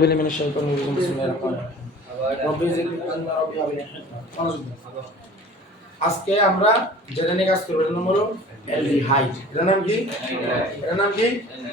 بالله من الشيطان الرجيم بسم الله الرحمن الرحيم ربي زدني علما ربي هب لي حكمة আজকে আমরা যেটা নিয়ে কাজ করব এর নাম হলো অ্যালডিহাইড এর নাম কি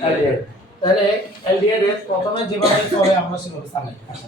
অ্যালডিহাইড তাহলে অ্যালডিহাইড এর প্রথমে যেভাবে চলে আমরা সেভাবে চালাই আচ্ছা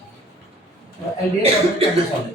অ্যালডিহাইড প্রথমে কেমনে চলে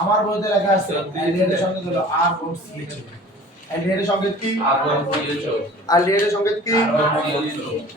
আমার বইতে লেখা আছে অ্যালডিহাইড এর সংকেত হলো R1CH অ্যালডিহাইড এর সংকেত কি R1CH অ্যালডিহাইড এর সংকেত কি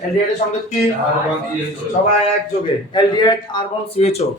অ্যালডিহাইড এর সংকেত কি R1CH সবাই একযোগে aldehyde R1CHO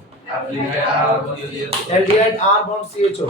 aldehyde R1CHO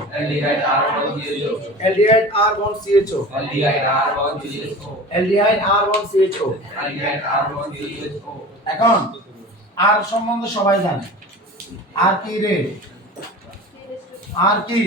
aldehyde R1CHO এখন আর সম্বন্ধে সবাই জানে আর কি রে আর কি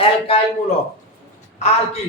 অ্যালকাইল মূলক আর কি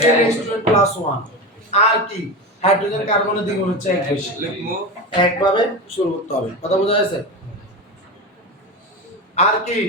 CN+1 আর কি হাইড্রোজেন কার্বনের দ্বিগুণ হচ্ছে এক বেশি একভাবে শুরু করতে হবে কথা বোঝা যাচ্ছে আর কি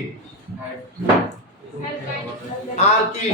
আর কি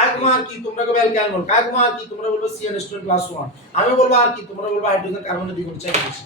আর কি তোমরা কবে অ্যালকাইল মূলক আর কি তোমরা বলবে CN+1 আমি বলবো আর কি তোমরা বলবে হাইড্রোজেন কার্বনের দ্বিগুণ হচ্ছে এক বেশি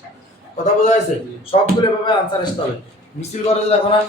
কথা বোঝা যাচ্ছে সবগুলো এভাবে आंसर আসতে হবে মিছিল করে দেখো না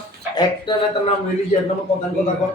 একটা নেতার নাম রিলিজ এর নাম কথা কর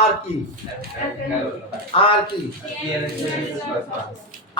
আর কি আর কি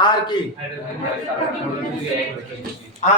আর কি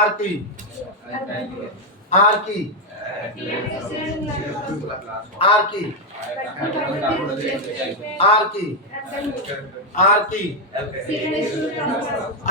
আর কি আর কি আর কি আর কি আর কি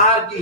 আর কি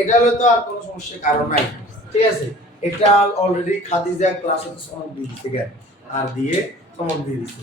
এটা হলে তো আর কোনো সমস্যা কারণ নাই ঠিক আছে এটা অলরেডি খাদিজা ক্লাসে তো সনদ দিয়ে দিতে গেল আর দিয়ে চমক দিয়ে দিছে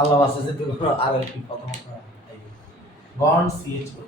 আল্লাহ বাঁচাছে তো আর কি প্রথম বন্ড CHO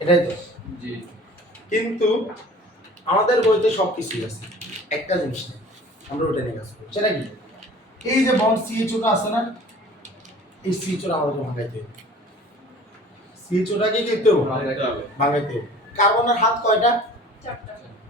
এটাই তো জি কিন্তু আমাদের বইতে সবকিছু আছে একটা জিনিস নেই আমরা ওটা নিয়ে কাজ করি সেটা কি এই যে বন্ড CHO টা আছে না এই CHO টা আমাদের ভাঙাইতে হবে CHO টা কি করতে হবে ভাঙাইতে হবে কার্বনের হাত কয়টা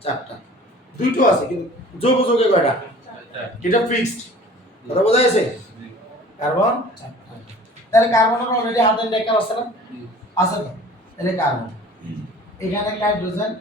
চারটা দুটো আছে কিন্তু যোগ যোগে কয়টা এটা ফিক্সড কথা বোঝা যাচ্ছে কার্বন তাহলে কার্বনের অলরেডি হাতের ডেকা আছে না আছে তো তাহলে কার্বন এখানে হাইড্রোজেন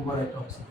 উপরে একটা অক্সিজেন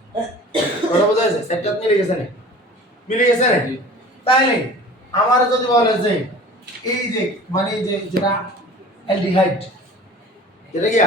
কথা বোঝা যাচ্ছে সেটটা মিলে গেছে না তাইলে আমার যদি বলে যে এই যে মানে যে যেটা অ্যালডিহাইড যেটা কি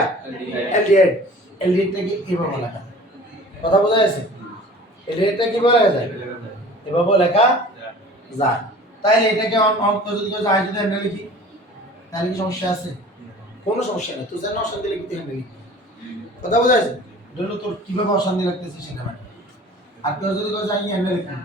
অ্যালডিহাইডটা কি এভাবে লেখা কথা বোঝা যাচ্ছে অ্যালডিহাইডটা কি বলা যায় এভাবে লেখা যায় তাইলে এটাকে অঙ্ক যদি কেউ যায় যদি এনে লিখি তাহলে কি সমস্যা আছে কোনো সমস্যা নেই তুই জানো অশান্তি লিখতে এনে লিখি কথা বোঝা যাচ্ছে ধরো তোর কিভাবে অশান্তি লাগতেছে সেটা মানে আর কেউ যদি কেউ যায় এনে লিখি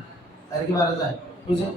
তাহলে কি বাড়া যায় বুঝছো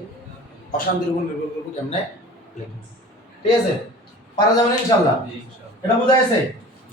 অশান্তির উপর নির্ভর করবো কেমনে ঠিক আছে পারা যাবে না ইনশাআল্লাহ এটা বোঝা যাচ্ছে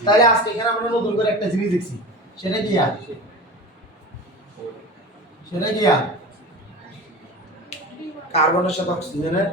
তাহলে আজকে এখানে আমরা নতুন করে একটা জিনিস দেখছি সেটা কি আর কার্বনের সাথে অক্সিজেনের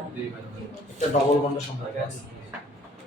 একটা ডবল বন্ডের সম্পর্ক আছে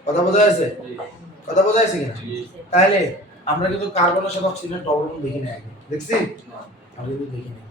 কথা বোঝা যাচ্ছে কিনা তাহলে আমরা কিন্তু কার্বনের সাথে অক্সিজেনের ডবল বন্ড দেখি না আগে দেখছি আমরা কিন্তু দেখি না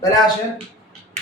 তাহলে আসেন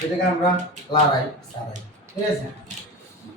এটাকে আমরা লারাই সারাই ঠিক আছে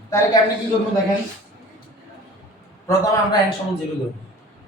তাহলে কেমনে কি করব দেখেন প্রথমে আমরা n সমান 0 ধরব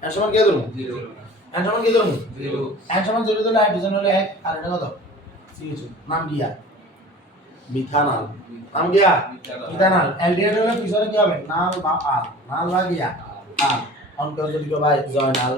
n সমান কি ধরব 0 n সমান কি ধরব 0 n সমান 0 ধরলে হাইড্রোজেন হলো 1 আর এটা কত CH নাম দিয়া মিথানল নাম গিয়া মিথানল অ্যালডিহাইড হলে পিছনে কি হবে নাল বা আল নাল বা গিয়া আল অঙ্ক যদি কো ভাই জয়নাল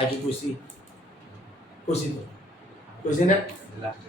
আকি কইছি তো কইছি না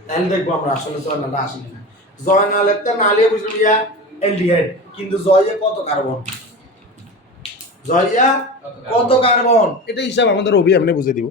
তাহলে দেখবো আমরা আসলে জয়নালটা আসে কিনা জয়নাল একটা নালিয়ে বুঝলো গিয়া অ্যালডিহাইড কিন্তু জয়ে কত কার্বন কত কার্বন এটা হিসাব আমাদের রবি আপনি বুঝে দিব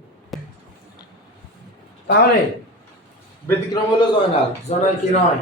তাহলে ব্যতিক্রম হলো জয়নাল কি নয়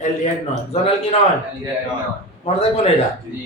অ্যালডিহাইড নয় জয়নাল কি নয় অ্যালডিহাইড নয় মনে রাখবেন এটা জি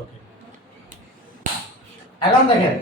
ওকে এখন দেখেন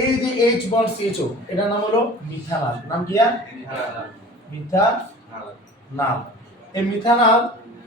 এই যে H বন্ড CHO এটার নাম হলো মিথানল নাম কি মিথানল এই মিথানল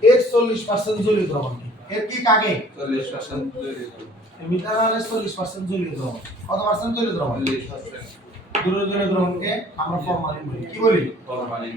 এর 40% জলীয় দ্রবণ এর কি কাকে 40% জলীয় দ্রবণ এই মিথানলের 40% জলীয় দ্রবণ কত পার্সেন্ট জলীয় দ্রবণ 40% জলীয় দ্রবণকে আমরা ফরমালিন বলি কি বলি ফরমালিন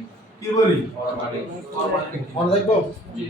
মনে রাখবো জি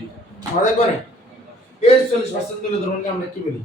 মনে রাখবো না এই 40% জলীয় দ্রবণকে আমরা কি বলি?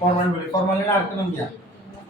ফরমালিন বলি। ফরমালিন আর একটা নাম কি?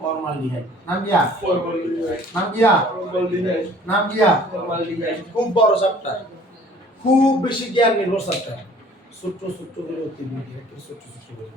ফর্মালডিহাইড। নাম কি? নাম কি? নাম কি? খুব বড় চ্যাপ্টার, খুব বেশি জ্ঞান নির্ভর চ্যাপ্টার। ছোট ছোট করে অতি বিধি একটা ছোট ছোট করে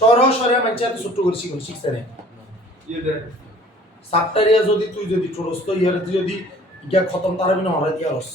সরাসরি মানে এত ছোট করে শিখছে না। চ্যাপ্টারিয়া যদি তুই যদি ছোটস্থ ইয়ারে তুই যদি ইয়া খতম তারাবি না হরাই দিয়া রস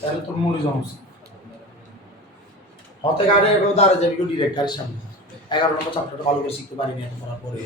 তাহলে তোর মরি যাওস হতে গাড়ি এবার দাঁড়া যাবি কেউ ডিরেক্ট গাড়ির সামনে 11 নম্বর চ্যাপ্টারটা ভালো করে শিখতে পারিনি এত পড়ার পরে,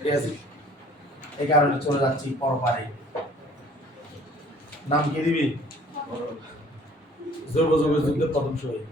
ঠিক আছে? এই কারণে চলে যাচ্ছি পরপারে। নাম কি দিবি? জৈব যৌগের যুদ্ধের প্রথম শহীদ।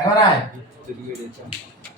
এখন আয়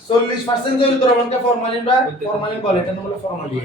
40% জলীয় দ্রবণকে ফরমালিন বা ফরমালিন বলে, এটা হলো ফরমালিন,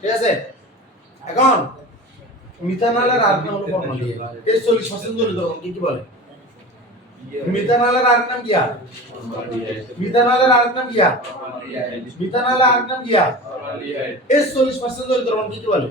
ঠিক আছে? এখন মিথানলের আর নাম হলো ফরমালিন। এই 40% জলীয় দ্রবণকে কি বলে? মিথানলের আর নাম কি? মিথানলের আর নাম কি? মিথানলের আর নাম কি? এই 40% জলীয় দ্রবণকে কি বলে?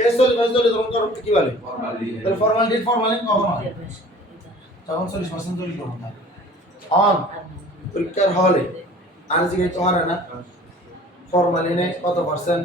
এই 40% জলীয় দ্রবণকে কি বলে? তাহলে ফরমালিন ফরমালিন কখন হয়? তখন 40% জলীয় দ্রবণ থাকে। অন পরীক্ষার হলে আর জিজ্ঞেস তো হারে না ফরমালিনে কত পার্সেন্ট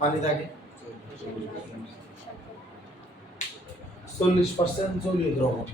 পানি থাকে? 40% জলীয় দ্রবণ,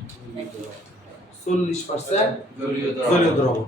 40% জলীয় দ্রবণ।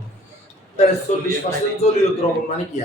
তাহলে 40% জলীয় দ্রবণ মানে কি?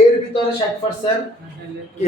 এর ভিতরে 60% কি?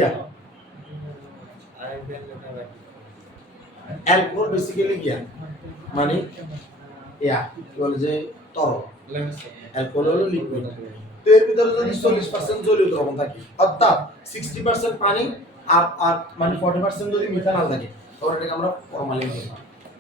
অ্যালকোহল বেসিক্যালি কি মানে ইয়া কি বলে যে তরল, অ্যালকোহল হলো লিকুইড। তো এর ভিতরে যদি 40% জলীয় দ্রবণ থাকে অর্থাৎ 60% পানি আর মানে 40% যদি মিথানল থাকে তখন এটাকে আমরা ফরমালিন বলি।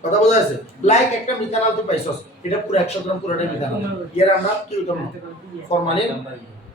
কথা বোঝা যাচ্ছে? লাইক একটা মিথানল তুই পাইছস, এটা পুরো 100 গ্রাম পুরোটাই মিথানল, এর আমরা কি কইতাম না ফরমালিন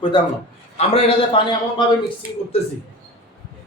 কইতাম না। আমরা এটাতে পানি এমন ভাবে মিক্সিং করতেছি,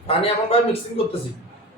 পানি এমন ভাবে মিক্সিং করতেছি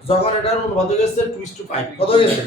যখন এটার অনুপাত হয়ে গেছে 2:5। কত হয়ে গেছে?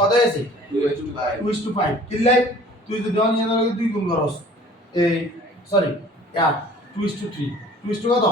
কত হয়ে গেছে? 2:5। কিলাই তুই যদি অন ইয়ার লগে 2 গুণ করস এই সরি ইয়া 2:3 2 কত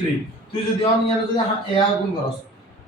3 তুই যদি অন ইয়ার যদি ইয়া গুণ করস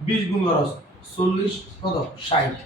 20 গুণ করস 40 কত 60।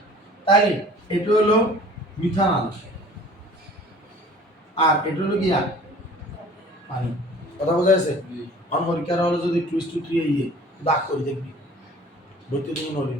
তাই এটা হলো মিথানল আর এটা হলো কি পানি। কথা বোঝা যাচ্ছে? অন পরীক্ষার হলে যদি 2:3 ইয়ে দাগ করে দেখবি বইতে তুমি নলি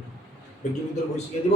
বেগি ভিতরে বই শিখিয়ে দিব।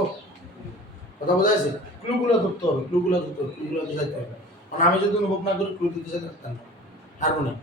কথা বোঝা যাচ্ছে? ক্লুগুলো ধরতে হবে, ক্লুগুলো ধরতে হবে, ক্লুগুলো দিতে হবে। কারণ আমি যদি অনুভব না করি ক্লু দিতে চাই থাকতাম না, হারবো না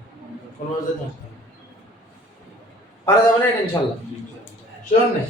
কোনো মজা থাকতাম পারা যাবে না এটা ইনশাআল্লাহ। শুনুন না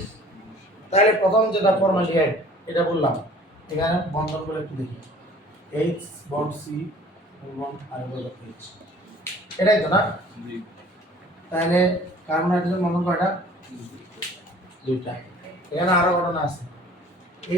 তাহলে প্রথম যেটা ফরমালিন এটা বললাম, এখানে বন্ধন করে একটু দেখি H বন্ড C বন্ড আর বন্ড H, এটাই তো না? তাহলে কার্বন হাইড্রোজেন বন্ধন কয়টা? দুইটা। এখানে আরো ঘটনা আছে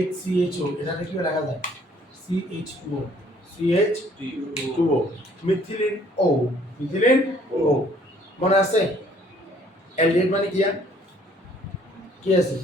HCHO, এটাতে কি লেখা যায়? CH2O, CH2O, methylene O, methylene O মনে আছে? অ্যালডিহাইড মানে কি? কি আছে?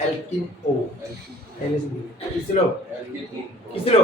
অ্যালকিন O, কি ছিল? কি ছিল?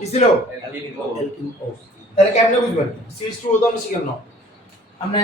কি ছিল? Alkyne O। তাহলে কেমনে বুঝবেন? CH2O তো আমরা শিখলাম না, আমরা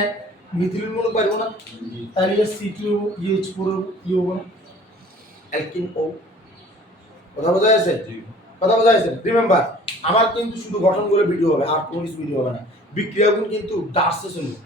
মিথিলিন মূলক পারবো না, তাহলে C2H4 কি হবে না? Alkyne O। কথা বোঝা যাচ্ছে? কথা বোঝা যাচ্ছে? রিমেম্বার আমার কিন্তু শুধু গঠন করে ভিডিও হবে আর কোনো কিছু ভিডিও হবে না। বিক্রিয়াগুণ কিন্তু ডার্সে শুনবো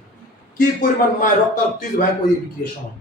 কি পরিমাণ মায় রক্তারক্ত ভাই কই বিক্রিয়ার সময়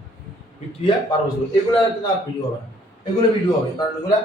বিক্রিয়া পারবো এগুলা কিন্তু আর ভিডিও হবে না, এগুলো ভিডিও হবে কারণ এগুলা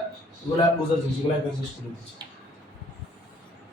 বোঝার জিনিস, এগুলা একদম শেষ করে দিচ্ছি।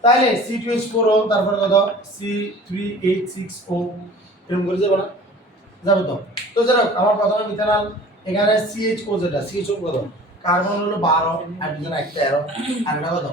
তাহলে C2H4O তারপরে কত C3H6O এরকম করে যাবো না? যাবো তো। তো যারা আমার প্রথমে মিথানল এখানে CHO যেটা CHO কত কার্বন হলো 12 হাইড্রোজেন 13 আর এটা কত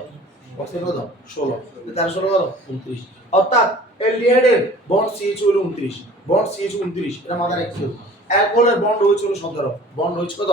অক্সিজেন কত 16 13 16 কত 29 অর্থাৎ অ্যালডিহাইডের বন্ড CHO হলো 29 বন্ড CHO 29 এটা মাথায় রাখতে হবে। অ্যালকোহলের বন্ড হয়েছিল 17 বন্ড হয়েছে কত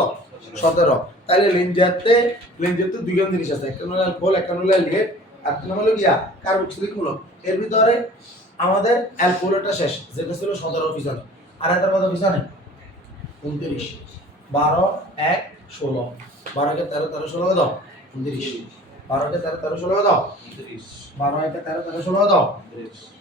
17। তাহলে লিনজারতে দুই গান জিনিস আছে, একটা হলো অ্যালকোহল একটা হলো অ্যালডিহাইড আর একটা হলো গিয়া কার্বক্সিলিক মূলক। এর ভিতরে আমাদের অ্যালকোহলটা শেষ যেটা ছিল 17 পিছনে আর এটার কত পিছনে 29 12 1 16 12 কে 13 13 16 কত 29 12 কে 13 13 16 কত 29 12 কে 13 13 16 কত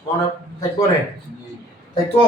মনে থাকবে না? তাই তো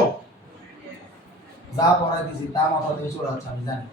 যা পড়াই দিছি তা মাথা থেকে চলে যাচ্ছে, আমি জানি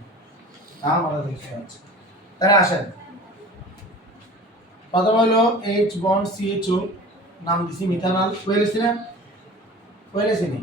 তা মাথা থেকে চলে যাচ্ছে। তাহলে আসেন, প্রথম হলো H বন্ড CHO, নাম দিছি মিথানল। কইলেছি না, কইলেছি নি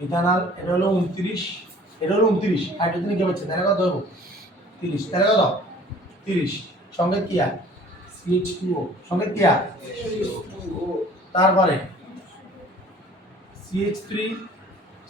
মিথানল। এটা হলো 29, এটা হলো 29 হাইড্রোজেন কি হচ্ছে, তাহলে কত হবে 30, তাহলে কত 30। সঙ্গে কি আর CH2O, সঙ্গে কি আর তারপরে CH3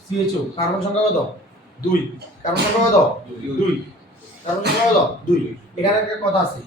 CHO, কার্বন সংখ্যা কত 2, কার্বন সংখ্যা কত 2, কার্বন সংখ্যা কত 2। এখানে একটা কথা আছে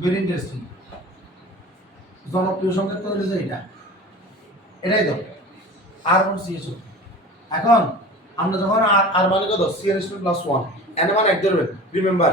ভেরি ইন্টারেস্টিং, জনপ্রিয় সংকেত তো হলো এটা, এটাই তো R1 CHO। এখন আমরা যখন আর মানে কত CH2+1 n মানে এক ধরবেন, রিমেম্বার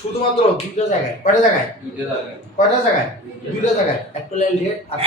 শুধুমাত্র দুইটা জায়গায়, কয়টা জায়গায়, কয়টা জায়গায়, দুইটা জায়গায়, একটা হলো অ্যালডিহাইড আর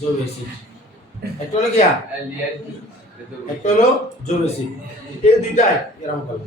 জৈব অ্যাসিড। একটা হলো কি একটা হলো জৈব অ্যাসিড। এই দুইটাই এরকম করবে,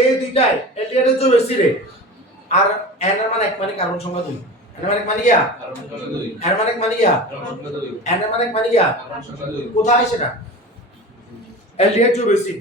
এই দুইটাই অ্যালডিহাইড জৈব অ্যাসিডে আর n এর মান এক মানে কার্বন সংখ্যা 2, n এর মান এক মানে কি কার্বন সংখ্যা 2, n এর মান এক মানে কি কার্বন সংখ্যা 2, n এর মান এক মানে কি কার্বন সংখ্যা 2। কোথায় সেটা অ্যালডিহাইড জৈব অ্যাসিড,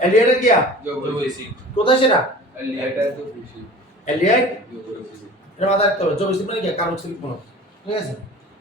অ্যালডিহাইড কি জৈব অ্যাসিড, কোথায় সেটা অ্যালডিহাইড জৈব অ্যাসিড, অ্যালডিহাইড জৈব অ্যাসিড। এর মাথায় রাখতে হবে জৈব অ্যাসিড মানে কি কার্বক্সিলিক অম্ল, ঠিক আছে,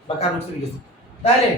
বা কার্বক্সিলিক অ্যাসিড। তাহলে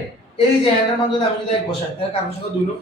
এই যে n এর মান যদি আমি যদি এক বসাই তাহলে কার্বন সংখ্যা 2 নো,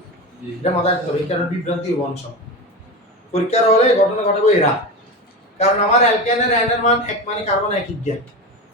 এটা মাথায় রাখতে হবে। এই কারণে বিভ্রান্তি বংশ পরীক্ষার হলে ঘটনা ঘটাবে এরা, কারণ আমার অ্যালকেনের n এর মান এক মানে কার্বন একই জ্ঞান,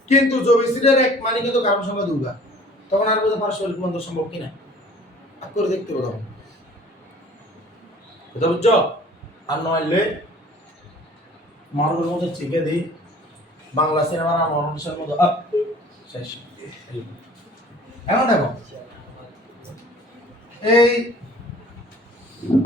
কিন্তু জৈব অ্যাসিডের এক মানে কিন্তু কার্বন সংখ্যা 2 বার, তখন আর বুঝে পারস্পরিক বন্ধন সম্ভব কিনা আর করে দেখতে হবে তখন, কথা বুঝছো। আর নইলে মানুষের মধ্যে চেকে দিই বাংলা সিনেমার আর মানুষের মধ্যে শেষ। এখন দেখো এই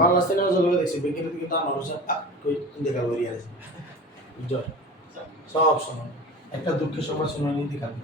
বাংলা সিনেমা জগতে দেখছি বিজ্ঞানী কিন্তু আমার মানুষের কই দেখা বেরিয়ে আছে, বুঝছো, সব সময় একটা দুঃখের সময় শুনে নিতে খাবে।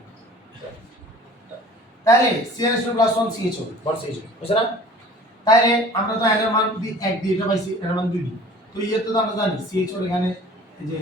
তাহলে CH2+1 CHO বল CHO বুঝছ না, তাহলে আমরা তো n এর মান এক দিয়ে এটা পাইছি, n এর মান 2 দিই, তো ইয়ে তো আমরা জানি CHO এখানে এই যে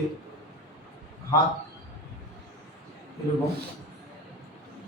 হাত এরকম,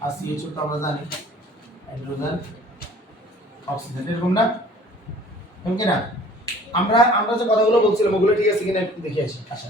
আর CHO তো আমরা জানি হাইড্রোজেন অক্সিজেন, এরকম না, এরকম কি না। আমরা আমরা যে কথাগুলো বলছিলাম ওগুলো ঠিক আছে কিনা একটু দেখে আসি। আচ্ছা,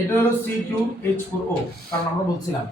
এটা হলো C2H4O, কারণ আমরা বলছিলাম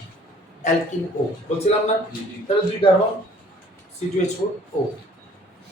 অ্যালকিন O বলছিলাম না, তাহলে দুই কার্বন C2H4O,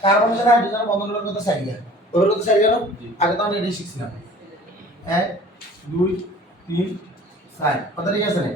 কার্বনের সাথে হাইড্রোজেন বন্ধনের কত সাইড গেল, ওর কত সাইড গেল, আগে তো আমরা এটা শিখছিলাম 1 2 3 4, কত ঠিক আছে না।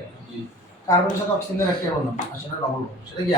কার্বনের সাথে অক্সিজেনের একটা বন্ধন আর সেটা ডবল বন্ড, সেটা কি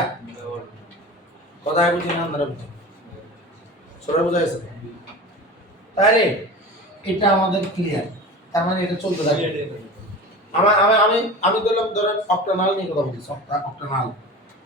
কথা বুঝি না আপনারা বুঝুন, সবাই বোঝা গেছে। তাহলে এটা আমাদের ক্লিয়ার, তার মানে এটা চলতে থাকে। আমি আমি আমি আমি ধরেন অক্টানাল নিয়ে কথা বলছি, অক্টানাল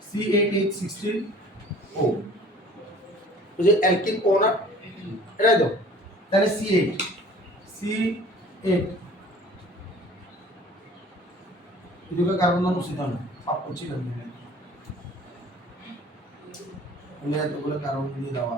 C8H16O, ওই যে অ্যালকিন O না, এটাই তো, তাহলে C8 এদিকে কার্বন নাম উচিত না, পাপ করছিলাম এতগুলো কার্বন দিয়ে দেওয়া।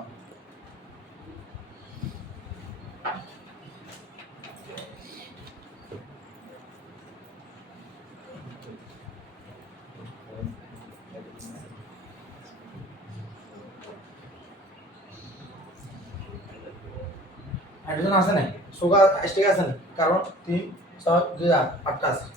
হাইড্রোজেন আছে না, সুগার স্টিক আছে না, কারণ 3 6 2 8টা আছে।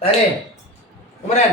তাইলে বুঝলেন,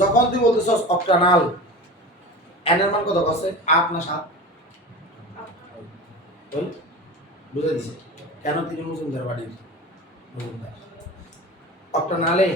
যখন তুই বলতেছস অক্টানাল n এর মান কত আছে 8 না 7, বল বুঝা দিছে কেন তিনি মজুমদার বাড়ির মজুমদার অক্টানালে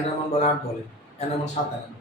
n এর মান বলে 8 বলে, n এর মান 7 না,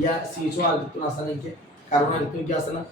ইয়া CHO আর দিত না আছে নাকি, কার্বন আর দিত কি আছে না,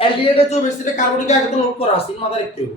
অ্যালডিহাইডের যে বেসিতে কার্বনিক আগে তো নোট করা আছে, মাথায় রাখতে হবে,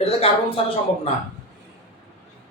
এটাতে কার্বন ছাড়া সম্ভব না।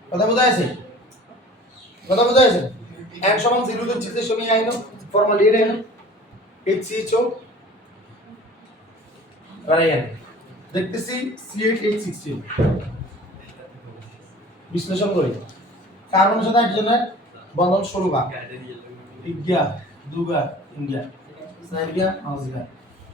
কথা বোঝা যাচ্ছে, কথা বোঝা যাচ্ছে। n সমান 0 তে চিতে সময় আইনো ফর্মালিটি আইনো HCHO রাইন দেখতেছি C8H16 বিশ্লেষণ করি, কার্বনের সাথে হাইড্রোজেনের বন্ধন 16 গা, ইগা দুগা ইন্ডিয়া সাইগা নজগা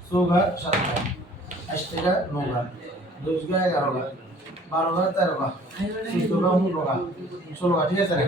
সোগা 7 গা 8 গা 9 গা 10 গা 11 গা 12 গা 13 গা 14 গা 15 গা 16 গা, ঠিক আছে না,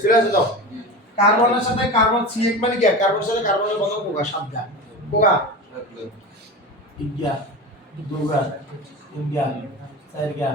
ঠিক আছে। তো কার্বনের সাথে কার্বন CH মানে কি কার্বনের সাথে কার্বনের বন্ধন কোগা সাতগা কোগা ইগা দুগা তিনগা চারগা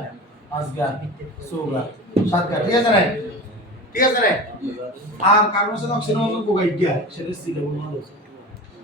পাঁচগা ছগা সাতগা ঠিক আছে না ঠিক আছে না আর কার্বনের সাথে অক্সিজেন বন্ধন কোগা ইগা সেটা সিলে বন্ধন আছে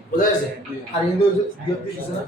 বুঝা গেছে আর হিন্দু বিয়োগ দিতেছে না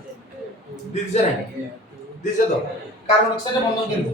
দিতেছে না দিছে তো কার্বন অক্সাইডের বন্ধন কিন্তু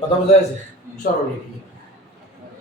কথা বোঝা যাচ্ছে সরল লিখি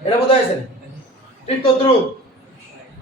এটা বোঝা যাচ্ছে ঠিক তো দ্রুপ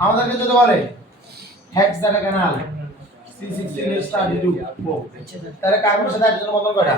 আমাদেরকে যদি বলে হেক্সাডেকানাল C16H32 তাহলে কার্বনের সাথে হাইড্রোজেন বন্ধন কয়টা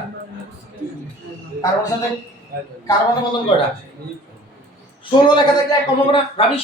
কার্বনের সাথে কার্বনের বন্ধন কয়টা 16 লেখা থাকলে এক কম হবে না রাবিশ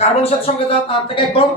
কার্বনের সাথে সংখ্যা যা তার থেকে এক কম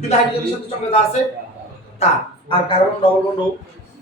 কিন্তু হাইড্রোজেনের সাথে সংখ্যা যা আছে তা আর কার্বন ডবল বন্ড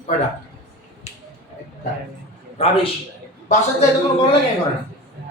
কয়টা একটা রাবিশ বাসার চাইতে কোনো বড় লেখাই করে না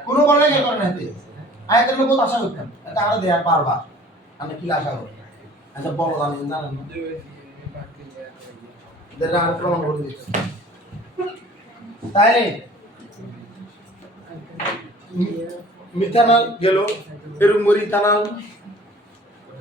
কোনো বড় লেখাই করে না এতে আয়াতের লোক আশা করতাম এটা আমরা দেয়ার পারবা আমি কি আশা করি আচ্ছা বড় জানেন জানেন না দেড় আর প্রমাণ করে দিচ্ছি তাই মিথানল গেল এরকম ইথানল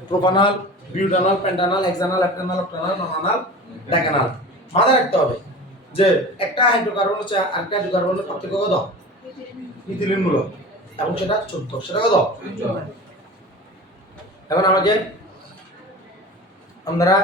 প্রোপানল বিউটানল পেন্টানল হেক্সানল অ্যাক্টানল অক্টানল ননানল ডেকানল মাথায় রাখতে হবে যে একটা হাইড্রোকার্বন হচ্ছে আরেকটা হাইড্রোকার্বনের পার্থক্য কত ইথিলিন মূলক এবং সেটা 14 সেটা কত এখন আমাকে আপনারা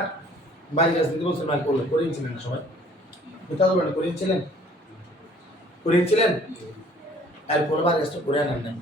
বাইরে কাছ থেকে বলছেন মাইক করলে করিয়েছিলেন সবাই কোথাও বলেন করিয়েছিলেন আর পরে বাইরে কাজটা করে আনেন নাই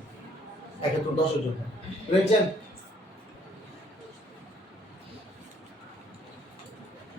1 to 10 এর জন্য করিয়েছেন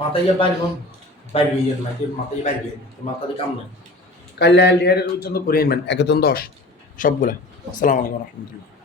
মাথায় বাইরে হয়ে যান মাথায় বাইরে মাথায় কাম নাই কাল লিয়ারের পর্যন্ত করে আনবেন 1 to 10 সবগুলা আসসালামু আলাইকুম রহমতুল্লাহ